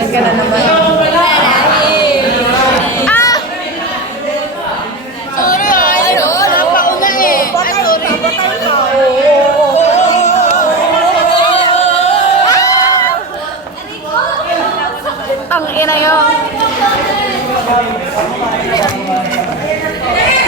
Yan ka na naman. Sorry, ano? Napauna eh. Patay ka. Ang ina yun.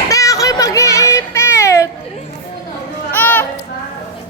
Ako'y mag-iipit!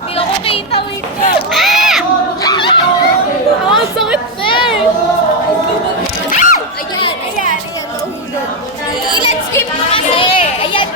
Hindi ako kita, wait ka. Ang sakit na eh! Ayan, mahulog. Ilan skip mo kasi? Ayan.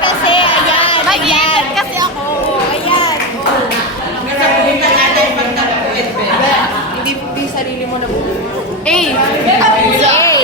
Mag-iipit kasi ako. Ayan. Hindi sarili mo na buo. A,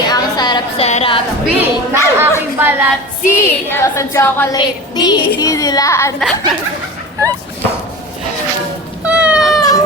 ang sarap-sarap. B, ang aking balat. C, sa chocolate. D, dilaan na.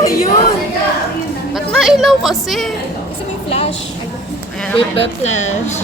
Ayun. Ba't mailaw kasi? Kasi may flash. Whip-flash.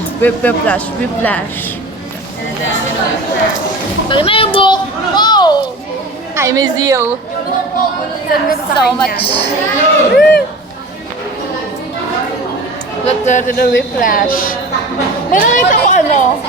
Pag na yung book. Wow! I miss you. So much. Let's go to the whiplash. May nakita ko ano?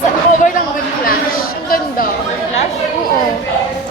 Sa cover ng whiplash. Ang ganda. Whiplash? Oo.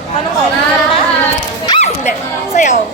Ano ko? Hindi. Sayaw.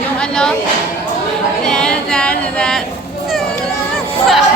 Yung ano?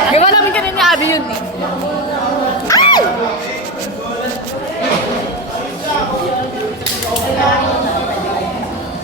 Gawa namin kanina ni Abby yun eh. Ay!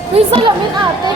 May salamin ate.